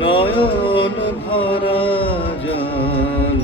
নয়ন ভরা জল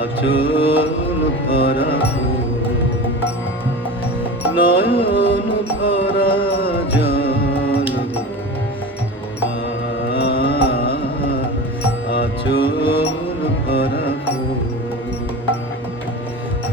আচল ভরা নয়ন ভরা জল আচল ভরা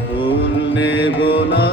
ফুল নেব না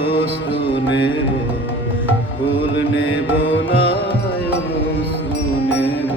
অশ্রু নেব ফুল নেব না অশ্রু নেব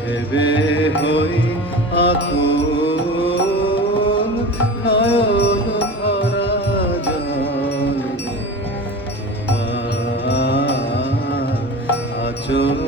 ভেবে হই আকুল নয়ন ভরা জল আচল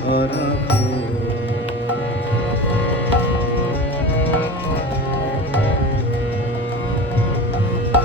ভরা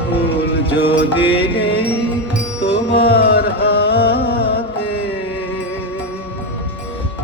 ফুল যদি নেই তোমার হাতে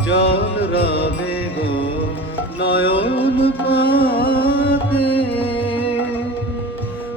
জল রবে গো নয়ন পাতে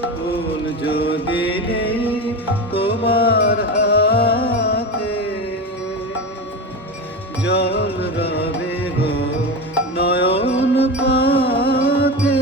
ফুল যদি নেই তোমার হাতে জল রবে গো নয়ন পাতে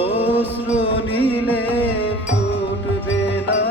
অশ্রু নীলে ফুটবে না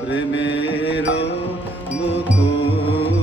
প্রেমের মুকুল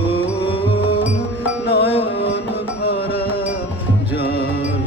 নয়ন ভরা জল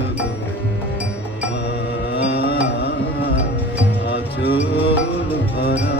আচল ভরা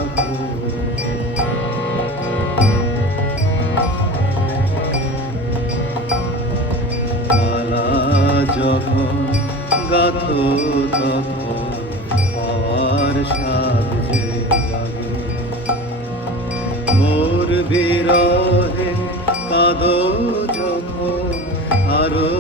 মালা যখন গাথো তখন পাওয়ার স্বাদ যে জাগে মোর বিরহে কাঁদো যখন আরো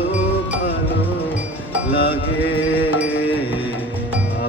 ভালো লাগে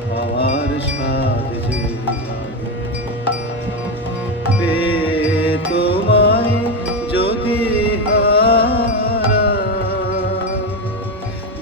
পাওয়ার স্বাদ যে জাগে পেয়ে তোমায় যদি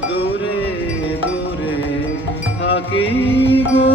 দূরে দূরে থাকি গো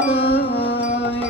তাই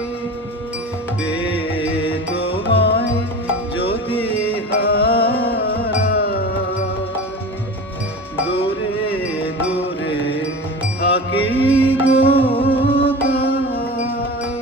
পেয়ে তোমায় যদি দূরে দূরে থাকি গো তাই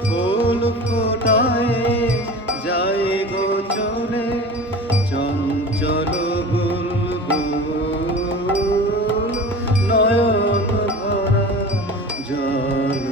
ফুল ফোটায় যাই গো চলে চঞ্চল বুলবুল নয়ন ভরা জল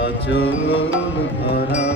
আচল ভরা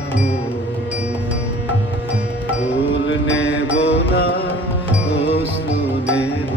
ফুল নেব না অশ্রু নেব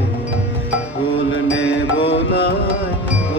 ফুল নেব না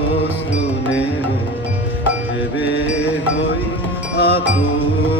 অশ্রু নেব ভেবে হই আকুল